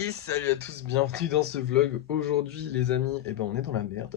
Et salut à tous, bienvenue dans ce vlog. Aujourd'hui les amis, on est dans la merde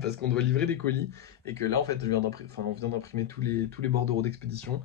parce qu'on doit livrer des colis et que là en fait on vient d'imprimer tous les bordereaux d'expédition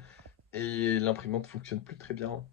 et l'imprimante fonctionne plus très bien.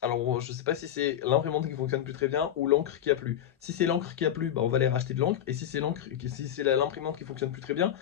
Alors je sais pas si c'est l'imprimante qui fonctionne plus très bien ou l'encre qui a plu. Si c'est l'encre qui a plu, on va aller racheter de l'encre, et si c'est l'imprimante qui fonctionne plus très bien,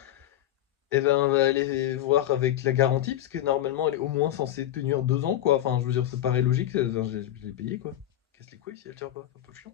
on va aller voir avec la garantie parce que normalement elle est au moins censée tenir 2 ans quoi. Enfin je veux dire ça paraît logique, enfin, je l'ai payé quoi. Casse les couilles si elle tient pas, c'est un peu chiant.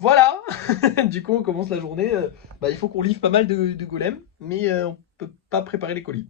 Voilà. Du coup, on commence la journée. Il faut qu'on livre pas mal de golems, mais on peut pas préparer les colis.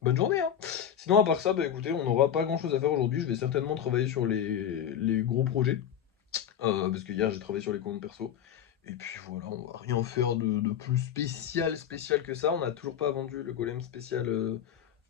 Bonne journée, hein. Sinon, à part ça, écoutez, on n'aura pas grand-chose à faire aujourd'hui. Je vais certainement travailler sur les gros projets. Parce que hier, j'ai travaillé sur les comptes perso. Et puis voilà, on va rien faire de plus spécial que ça. On n'a toujours pas vendu le golem spécial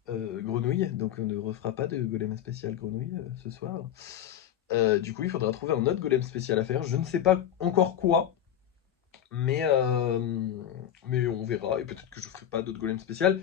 grenouille. Donc on ne refera pas de golem spécial grenouille ce soir. Du coup, il faudra trouver un autre golem spécial à faire. Je ne sais pas encore quoi. Mais, euh, mais on verra, et peut-être que je ferai pas d'autres golems spécial.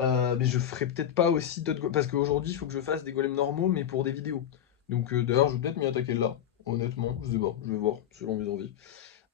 Mais je ferai peut-être pas aussi d'autres golems, parce qu'aujourd'hui il faut que je fasse des golems normaux, mais pour des vidéos. Donc d'ailleurs, je vais peut-être m'y attaquer là, honnêtement, je sais pas, je vais voir, selon mes envies.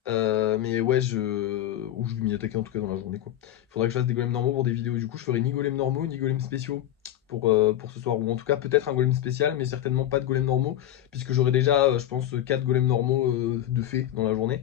Mais ouais, ou je vais m'y attaquer en tout cas dans la journée, quoi. Il faudrait que je fasse des golems normaux pour des vidéos, du coup je ferai ni golems normaux, ni golems spéciaux pour ce soir. Ou en tout cas peut-être un golem spécial, mais certainement pas de golems normaux, puisque j'aurai déjà, je pense, 4 golems normaux de fait dans la journée.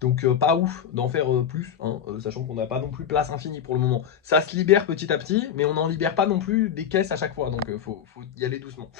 Donc pas ouf d'en faire plus, hein, sachant qu'on n'a pas non plus place infinie pour le moment. Ça se libère petit à petit, mais on n'en libère pas non plus des caisses à chaque fois, donc faut y aller doucement.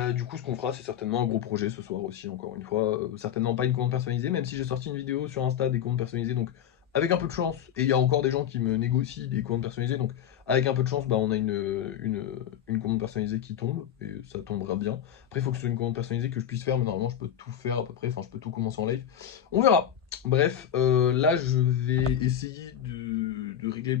Du coup, ce qu'on fera, c'est certainement un gros projet ce soir aussi, encore une fois. Certainement pas une commande personnalisée, même si j'ai sorti une vidéo sur Insta des commandes personnalisées, donc avec un peu de chance, et il y a encore des gens qui me négocient des commandes personnalisées, donc avec un peu de chance, on a une commande personnalisée qui tombe, et ça tombera bien. Après, il faut que ce soit une commande personnalisée que je puisse faire, mais normalement, je peux tout faire à peu près, enfin, je peux tout commencer en live. On verra. Bref, là, je vais essayer de régler le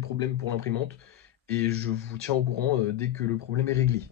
problème pour l'imprimante, et je vous tiens au courant dès que le problème est réglé.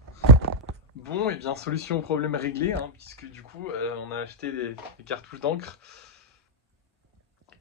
Bon, et bien, solution au problème réglé, hein, puisque du coup, on a acheté des cartouches d'encre.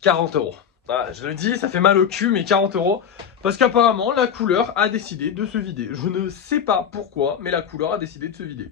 40 €. Voilà, je le dis, ça fait mal au cul, mais 40 €. Parce qu'apparemment, la couleur a décidé de se vider. Je ne sais pas pourquoi, mais la couleur a décidé de se vider.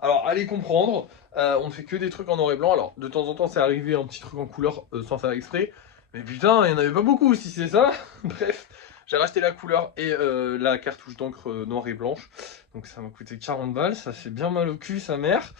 Alors, allez comprendre, on ne fait que des trucs en noir et blanc. Alors, de temps en temps, c'est arrivé un petit truc en couleur sans faire exprès. Mais putain, il n'y en avait pas beaucoup, si c'est ça. Bref, j'ai racheté la couleur et la cartouche d'encre noire et blanche. Donc ça m'a coûté 40 balles, ça fait bien mal au cul, sa mère.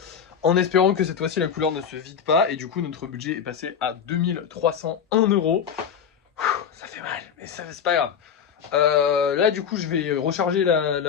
En espérant que cette fois-ci, la couleur ne se vide pas. Et du coup, notre budget est passé à 2301 €. Ça fait mal, mais ça c'est pas grave. Là, du coup, je vais recharger la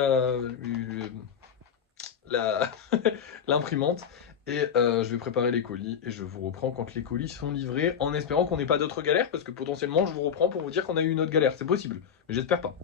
l'imprimante et je vais préparer les colis et je vous reprends quand les colis sont livrés, en espérant qu'on n'ait pas d'autres galères, parce que potentiellement je vous reprends pour vous dire qu'on a eu une autre galère, c'est possible, mais j'espère pas.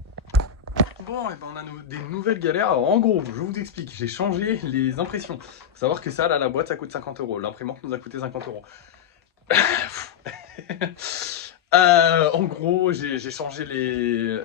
Bon, et on a des nouvelles galères. Alors en gros, je vous explique, j'ai changé les impressions. Faut savoir que ça, là, la boîte, ça coûte 50 €. L'imprimante nous a coûté 50 €. En gros, j'ai changé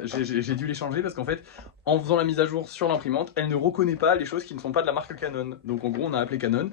j'ai dû les changer parce qu'en fait, en faisant la mise à jour sur l'imprimante, elle ne reconnaît pas les choses qui ne sont pas de la marque Canon. Donc en gros, on a appelé Canon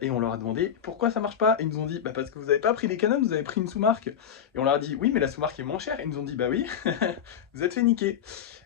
et on leur a demandé pourquoi ça marche pas. Et ils nous ont dit parce que vous n'avez pas pris des Canon, vous avez pris une sous-marque. Et on leur a dit oui, mais la sous-marque est moins chère. Et ils nous ont dit bah oui, vous êtes fait niquer.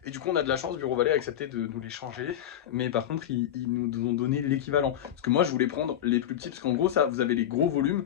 Et du coup, on a de la chance, Bureau Vallée a accepté de nous les changer. Mais par contre, ils nous ont donné l'équivalent. Parce que moi, je voulais prendre les plus petits, parce qu'en gros, ça, vous avez les gros volumes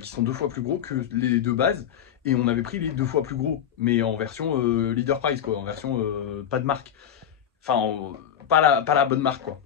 qui sont 2 fois plus gros que les deux bases. Et on avait pris les 2 fois plus gros, mais en version leader price, quoi, en version pas de marque. Enfin, pas la bonne marque, quoi.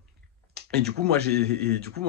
Et du coup, moi, je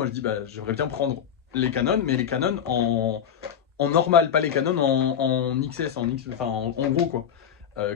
dis, j'aimerais bien prendre les Canon, mais les Canon en normal, pas les Canon en XS, enfin, en gros, quoi.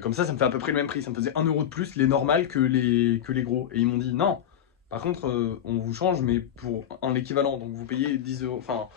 Comme ça me fait à peu près le même prix. Ça me faisait 1 € de plus les normales que les gros. Et ils m'ont dit, non, par contre, on vous change, mais pour un équivalent. Donc vous payez 10 €, enfin,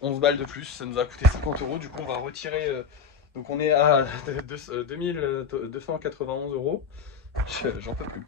11 balles de plus. Ça nous a coûté 50 €. Du coup, on va retirer. Donc on est à 2291 €. J'en peux plus.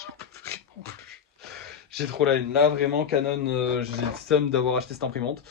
J'en peux vraiment plus. J'ai trop la haine. Là, vraiment, Canon, j'ai le seum d'avoir acheté cette imprimante.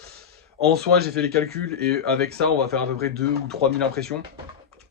En soi, j'ai fait les calculs et avec ça, on va faire à peu près 2 ou 3000 impressions.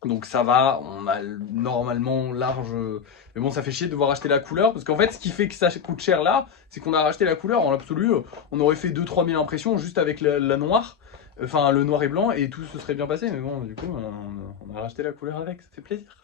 Donc ça va, on a normalement large. Mais bon, ça fait chier de devoir acheter la couleur. Parce qu'en fait, ce qui fait que ça coûte cher là, c'est qu'on a racheté la couleur. En l'absolu, on aurait fait 2-3 000 impressions juste avec la noire. Enfin, le noir et blanc, et tout se serait bien passé. Mais bon, du coup, on a racheté la couleur avec. Ça fait plaisir.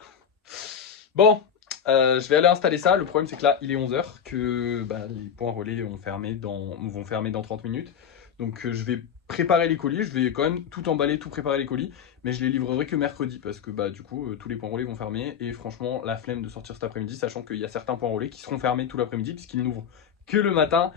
Bon, je vais aller installer ça. Le problème, c'est que là, il est 11 h, que les points relais vont fermer dans 30 minutes. Donc je vais préparer les colis, je vais quand même tout emballer, tout préparer les colis, mais je les livrerai que mercredi parce que bah du coup tous les points relais vont fermer et franchement la flemme de sortir cet après-midi, sachant qu'il y a certains points relais qui seront fermés tout l'après-midi puisqu'ils n'ouvrent que le matin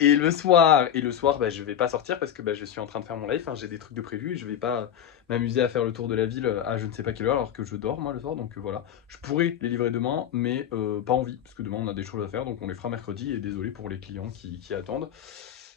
et le soir. Et le soir, bah, je vais pas sortir parce que bah, je suis en train de faire mon live, hein, j'ai des trucs de prévu et je vais pas m'amuser à faire le tour de la ville à je ne sais pas quelle heure alors que je dors moi le soir. Donc voilà, je pourrais les livrer demain, mais pas envie parce que demain on a des choses à faire, donc on les fera mercredi. Et désolé pour les clients qui attendent.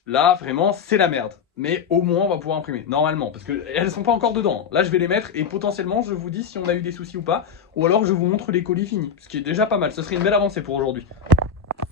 Là, vraiment, c'est la merde. Mais au moins, on va pouvoir imprimer. Normalement, parce qu'elles sont pas encore dedans. Là, je vais les mettre et potentiellement, je vous dis si on a eu des soucis ou pas. Ou alors, je vous montre les colis finis. Ce qui est déjà pas mal. Ce serait une belle avancée pour aujourd'hui.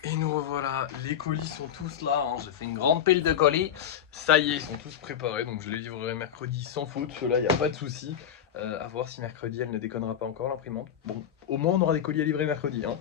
Et nous revoilà, les colis sont tous là, hein. J'ai fait une grande pile de colis. Ça y est, ils sont tous préparés, donc je les livrerai mercredi sans faute. Ceux-là, il n'y a pas de souci. À voir si mercredi, elle ne déconnera pas encore, l'imprimante. Bon, au moins, on aura des colis à livrer mercredi, hein.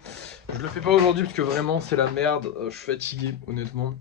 Je le fais pas aujourd'hui parce que vraiment, c'est la merde. Je suis fatigué, honnêtement.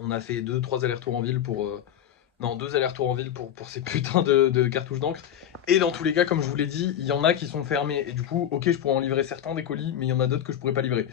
On a fait 2-3 allers-retours en ville pour... Non, 2 allers-retours en ville pour ces putains de cartouches d'encre. Et dans tous les cas, comme je vous l'ai dit, il y en a qui sont fermés. Et du coup, ok, je pourrais en livrer certains des colis, mais il y en a d'autres que je pourrais pas livrer.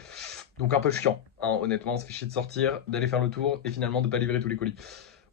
Donc un peu chiant, hein, honnêtement, ça fait chier de sortir, d'aller faire le tour et finalement de pas livrer tous les colis.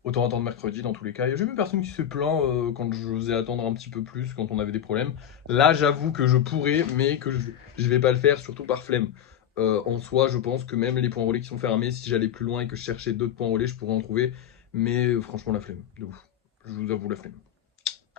Autant attendre mercredi dans tous les cas. J'ai vu personne qui se plaint quand je osais attendre un petit peu plus, quand on avait des problèmes. Là, j'avoue que je pourrais, mais que je vais pas le faire, surtout par flemme. En soi, je pense que même les points relais qui sont fermés, si j'allais plus loin et que je cherchais d'autres points relais, je pourrais en trouver. Mais franchement, la flemme, de ouf. Je vous avoue la flemme.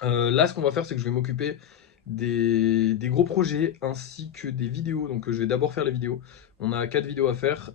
Là, ce qu'on va faire, c'est que je vais m'occuper des gros projets ainsi que des vidéos. Donc, je vais d'abord faire les vidéos. On a 4 vidéos à faire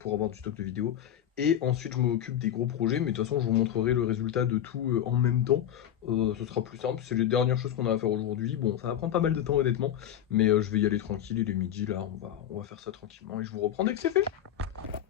pour avoir du stock de vidéos. Et ensuite, je m'occupe des gros projets. Mais de toute façon, je vous montrerai le résultat de tout en même temps. Ce sera plus simple. C'est les dernières choses qu'on a à faire aujourd'hui. Bon, ça va prendre pas mal de temps, honnêtement. Mais je vais y aller tranquille. Il est midi, là. On va faire ça tranquillement. Et je vous reprends dès que c'est fait.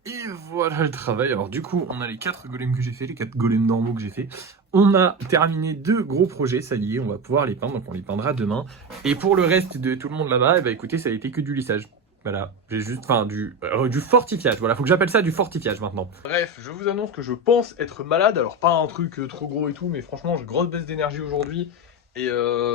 Et voilà le travail. Alors du coup, on a les 4 golems que j'ai fait, les 4 golems normaux que j'ai fait. On a terminé 2 gros projets, ça y est, on va pouvoir les peindre, donc on les peindra demain. Et pour le reste de tout le monde là-bas, eh ben, écoutez, ça a été que du lissage. Voilà, j'ai juste, enfin du fortifiage, voilà, faut que j'appelle ça du fortifiage maintenant. Bref, je vous annonce que je pense être malade, alors pas un truc trop gros et tout, mais franchement, j'ai grosse baisse d'énergie aujourd'hui. Et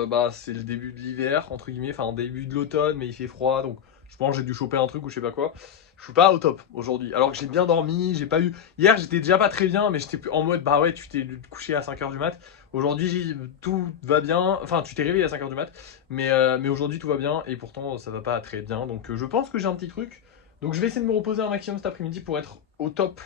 bah c'est le début de l'hiver, entre guillemets, enfin début de l'automne, mais il fait froid, donc je pense que j'ai dû choper un truc ou je sais pas quoi. Je suis pas au top aujourd'hui. Alors que j'ai bien dormi, j'ai pas eu. Hier j'étais déjà pas très bien, mais j'étais en mode bah ouais, tu t'es couché à 5h du mat. Aujourd'hui tout va bien. Enfin, tu t'es réveillé à 5h du mat. Mais aujourd'hui tout va bien et pourtant ça va pas très bien. Donc je pense que j'ai un petit truc. Donc je vais essayer de me reposer un maximum cet après-midi pour être au top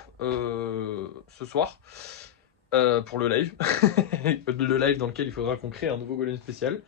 ce soir. Pour le live. Le live dans lequel il faudra qu'on crée un nouveau golem spécial.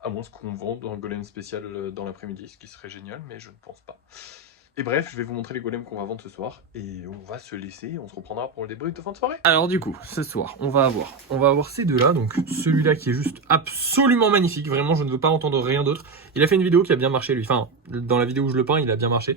À moins qu'on vende un golem spécial dans l'après-midi, ce qui serait génial, mais je ne pense pas. Et bref, je vais vous montrer les golems qu'on va vendre ce soir. Et on va se laisser, on se reprendra pour le débrief de fin de soirée. Alors du coup, ce soir, on va avoir ces deux-là. Donc celui-là qui est juste absolument magnifique. Vraiment, je ne veux pas entendre rien d'autre. Il a fait une vidéo qui a bien marché, lui. Enfin, dans la vidéo où je le peins, il a bien marché.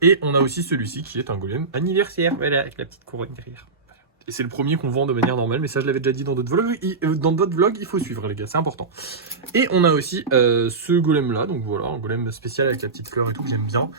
Et on a aussi celui-ci qui est un golem anniversaire. Voilà, avec la petite couronne derrière. Et c'est le premier qu'on vend de manière normale, mais ça je l'avais déjà dit dans d'autres vlogs. Dans d'autres vlogs, il faut suivre les gars, c'est important. Et on a aussi ce golem là, donc voilà, un golem spécial avec la petite fleur et tout que j'aime bien.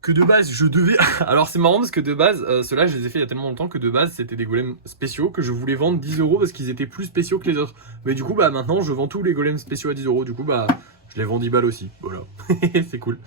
Que de base je devais... Alors c'est marrant parce que de base, ceux-là je les ai fait il y a tellement longtemps que de base c'était des golems spéciaux que je voulais vendre 10 € parce qu'ils étaient plus spéciaux que les autres. Mais du coup bah maintenant je vends tous les golems spéciaux à 10 €, du coup bah je les vends 10 balles aussi, voilà. C'est cool.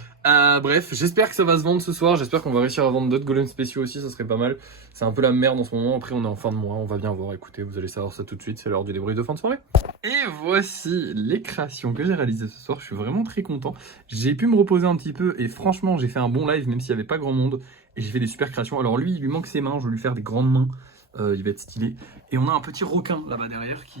Bref, j'espère que ça va se vendre ce soir, j'espère qu'on va réussir à vendre d'autres golems spéciaux aussi, ça serait pas mal. C'est un peu la merde en ce moment, après on est en fin de mois, on va bien voir, écoutez, vous allez savoir ça tout de suite, c'est l'heure du débrief de fin de soirée. Et voici les créations que j'ai réalisées ce soir, je suis vraiment très content. J'ai pu me reposer un petit peu et franchement j'ai fait un bon live même s'il n'y avait pas grand monde. Et j'ai fait des super créations, alors lui il lui manque ses mains, je vais lui faire des grandes mains. Il va être stylé. Et on a un petit requin là-bas derrière qui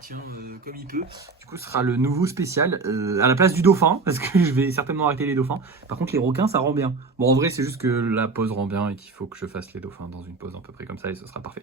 tient comme il peut. Du coup, ce sera le nouveau spécial à la place du dauphin, parce que je vais certainement arrêter les dauphins. Par contre, les requins, ça rend bien. Bon, en vrai, c'est juste que la pose rend bien et qu'il faut que je fasse les dauphins dans une pose à peu près comme ça et ce sera parfait.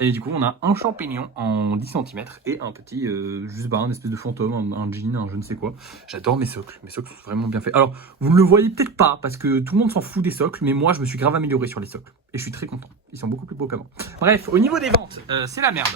Et du coup, on a un champignon en 10 cm et un petit, juste un espèce de fantôme, un jean, un je ne sais quoi. J'adore mes socles sont vraiment bien faits. Alors, vous ne le voyez peut-être pas, parce que tout le monde s'en fout des socles, mais moi, je me suis grave amélioré sur les socles. Et je suis très content. Ils sont beaucoup plus beaux qu'avant. Bref, au niveau des ventes, c'est la merde.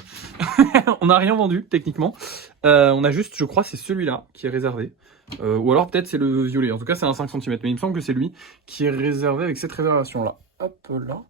On n'a rien vendu, techniquement. On a juste, je crois, c'est celui-là qui est réservé. Ou alors peut-être c'est le violet. En tout cas, c'est un 5 cm. Mais il me semble que c'est lui qui est réservé avec cette réservation-là. Hop là.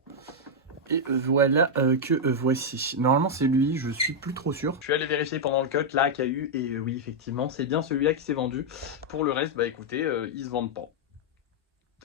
Et voilà que voici. Normalement, c'est lui, je suis plus trop sûr. Je suis allé vérifier pendant le cut là qu'il y a eu. Et oui, effectivement, c'est bien celui-là qui s'est vendu. Pour le reste, bah écoutez, ils se vendent pas.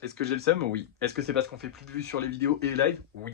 Est-ce que j'ai le seum? Oui. Est-ce que c'est parce qu'on fait plus de vues sur les vidéos et les lives? Oui.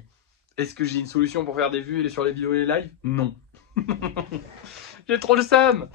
Est-ce que j'ai une solution pour faire des vues sur les vidéos et les lives? Non. J'ai trop le seum.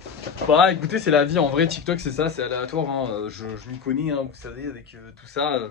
Bah écoutez, c'est la vie. En vrai, TikTok, c'est ça, c'est aléatoire. Hein. Je m'y connais, hein, vous savez, avec tout ça.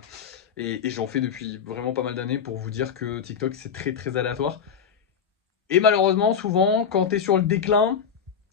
Et j'en fais depuis vraiment pas mal d'années pour vous dire que TikTok, c'est très très aléatoire. Et malheureusement, souvent, quand tu es sur le déclin,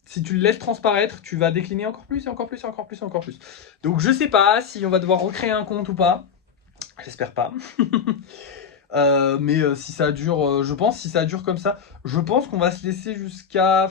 si tu le laisses transparaître, tu vas décliner encore plus et encore plus et encore plus et encore plus. Donc je sais pas si on va devoir recréer un compte ou pas. J'espère pas. Mais si ça dure, je pense, si ça dure comme ça, je pense qu'on va se laisser jusqu'à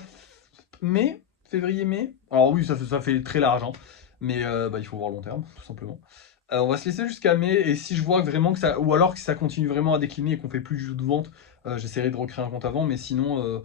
mai, février-mai. Alors oui, ça fait très large, hein. Mais bah, il faut voir long terme, tout simplement. On va se laisser jusqu'à mai, et si je vois vraiment que ça, ou alors que ça continue vraiment à décliner et qu'on fait plus du tout de vente, j'essaierai de recréer un compte avant, mais sinon,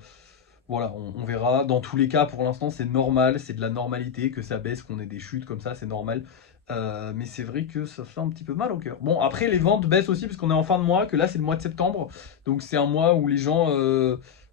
voilà, on verra. Dans tous les cas, pour l'instant, c'est normal, c'est de la normalité que ça baisse, qu'on ait des chutes comme ça, c'est normal. Mais c'est vrai que ça fait un petit peu mal au cœur. Bon, après, les ventes baissent aussi parce qu'on est en fin de mois, que là, c'est le mois de septembre. Donc, c'est un mois où les gens,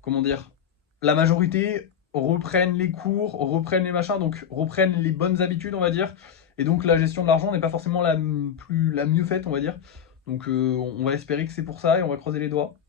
comment dire, la majorité reprennent les cours, reprennent les machins, donc reprennent les bonnes habitudes, on va dire. Et donc, la gestion de l'argent n'est pas forcément la mieux faite, on va dire. Donc, on va espérer que c'est pour ça et on va croiser les doigts.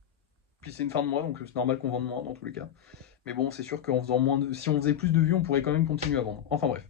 Puis, c'est une fin de mois, donc c'est normal qu'on vende moins dans tous les cas. Mais bon, c'est sûr qu'en faisant si on faisait plus de vues, on pourrait quand même continuer à vendre. Enfin bref.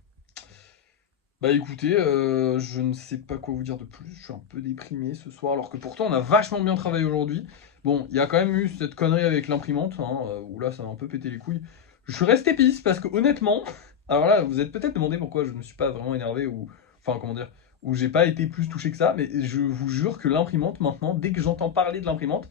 Bah écoutez, je ne sais pas quoi vous dire de plus. Je suis un peu déprimé ce soir, alors que pourtant on a vachement bien travaillé aujourd'hui. Bon, il y a quand même eu cette connerie avec l'imprimante, hein, où là ça m'a un peu pété les couilles. Je suis resté pisse parce que honnêtement, alors là, vous êtes peut-être demandé pourquoi je ne me suis pas vraiment énervé ou, enfin comment dire, ou j'ai pas été plus touché que ça, mais je vous jure que l'imprimante maintenant, dès que j'entends parler de l'imprimante,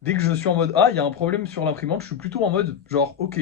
dès que je suis en mode ah, il y a un problème sur l'imprimante, je suis plutôt en mode genre ok,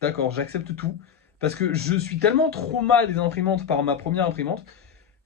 d'accord, j'accepte tout. Parce que je suis tellement trop mal des imprimantes par ma première imprimante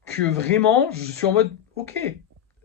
que vraiment je suis en mode ok,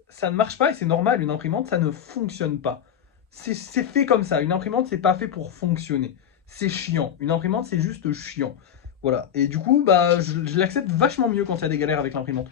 ça ne marche pas et c'est normal, une imprimante ça ne fonctionne pas. C'est fait comme ça, une imprimante c'est pas fait pour fonctionner. C'est chiant, une imprimante c'est juste chiant. Voilà, et du coup bah je l'accepte vachement mieux quand il y a des galères avec l'imprimante.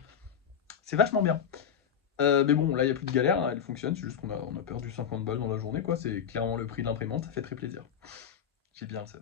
C'est vachement bien. Mais bon, là, il n'y a plus de galère, hein, elle fonctionne, c'est juste qu'on a perdu 50 balles dans la journée, quoi. C'est clairement le prix de l'imprimante, ça fait très plaisir. J'ai bien ça.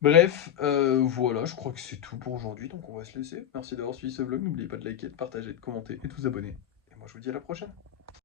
Bref, voilà, je crois que c'est tout pour aujourd'hui, donc on va se laisser. Merci d'avoir suivi ce vlog, n'oubliez pas de liker, de partager, de commenter et de vous abonner. Et moi, je vous dis à la prochaine.